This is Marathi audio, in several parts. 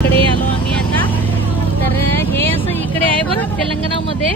इकडे आलो आम्ही आता। तर हे असं इकडे आहे बरं तेलंगणामध्ये।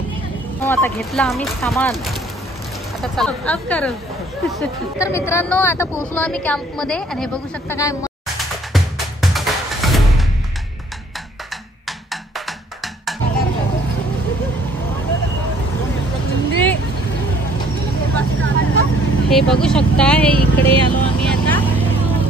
हो आता घेतला आम्ही सामान, आता चला आप कर। तर मित्रांनो आता पोहोचलो आम्ही कॅम्प मध्ये आणि हे बघू शकता काय हे बघू शकता। हे इकडे आलो आम्ही आता।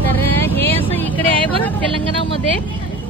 तर हे असं इकडे आहे बरं तेलंगणामध्ये,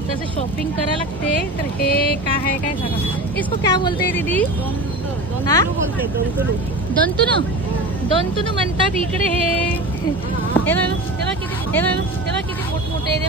जसं शॉपिंग करायला लागते। तर हे काय आहे काय सांगा, इसको क्या बोलते दीदी? दोनतुनु म्हणतात इकडे। हे तेव्हा किती मोठमोठे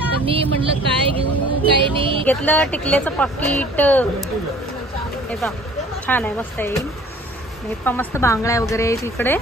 तर मी म्हणलं काय घेऊ काय नाही, घेतलं टिकल्याचं पाकिट। हे बा छान आहे, मस्त आहे। हे पा मस्त बांगड्या वगैरे आहेत इकडे।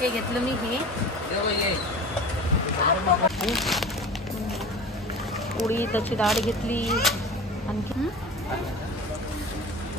हे घेतलं मी हे उडीदाची डाळ घेतली।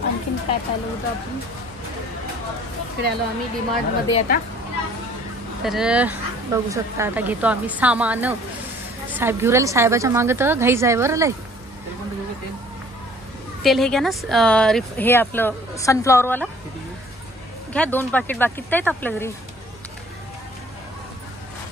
आणखीन काय चालू होतं आपण, इकडे आलो आम्ही डीमार्ट मध्ये आता। तर बघू शकता आता घेतो आम्ही सामान। साहेब घेऊ राहिले, साहेबाच्या मागं तर घाईच आहे बरं लय। तेल हे घ्या ना, हे आपलं सनफ्लॉवर वाला घ्या, 2 पाकिट बाकीत आहेत आपल्या घरी।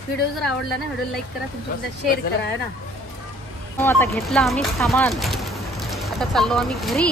व्हिडिओ जर आवडला ना, व्हिडिओ लाईक करा, तुमच्या शेअर करा है ना। हो आता घेतलं आम्ही सामान, आता चाललो आम्ही घरी।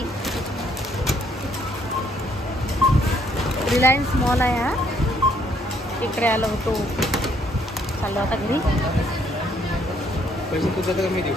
रिलायन्स मॉल आहे हा, इकडे आलो होतो, चाललो आता घरी। पैसे तुझ्या का मी देऊ?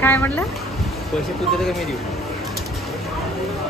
काय म्हटलं? पैसे तुझ्या का मी देऊ?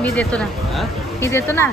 मी देतो ना, मी देतो ना।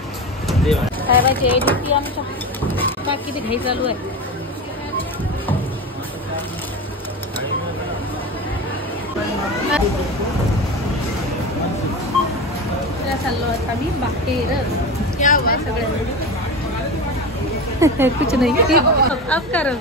दे साहेबाची ड्युटी आमच्या, का किती घाई चालू आहे। चाललो आता मी बाहेर, कुछ नाही आप करो।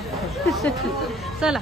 चला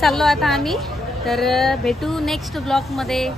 चाललो आता आम्ही। तर भेटू नेक्स्ट ब्लॉग मध्ये।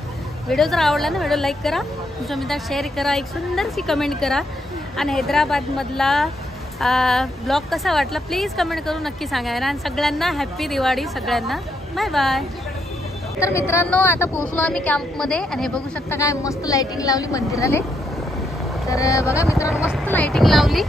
व्हिडिओ जर आवडला ना, व्हिडिओ लाईक करा, तुमच्या मित्रांना शेअर करा, एक सुंदरशी कमेंट करा। आणि हैदराबाद मधला ब्लॉग कसा वाटला प्लीज कमेंट करून नक्की सांगा ना। आणि सगळ्यांना हॅप्पी दिवाळी सगळ्यांना, बाय बाय। तर मित्रांनो आता पोहोचलो आम्ही कॅम्प मध्ये आणि हे बघू शकता काय मस्त लाइटिंग लावली मंदिराले। तर बघा मित्रांनो मस्त लाइटिंग लावली।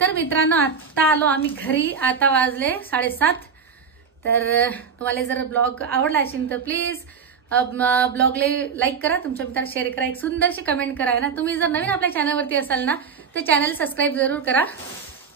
तर मित्रांनो आता आलो आम्ही घरी, आता वाजले 7:30। तर तुम्हाला जर ब्लॉग आवडला असेल तर प्लीज ब्लॉगला लाईक करा, तुमच्या मित्रांना शेअर करा, एक सुंदरशी कमेंट करा ना। तुम्ही जर नवीन आपल्या चॅनलवरती असाल ना तर चॅनल सबस्क्राईब जरूर करा।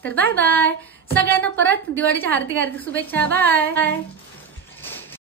तर बाय बाय सगळ्यांना, परत दिवाळीच्या हार्दिक शुभेच्छा। Bye bye.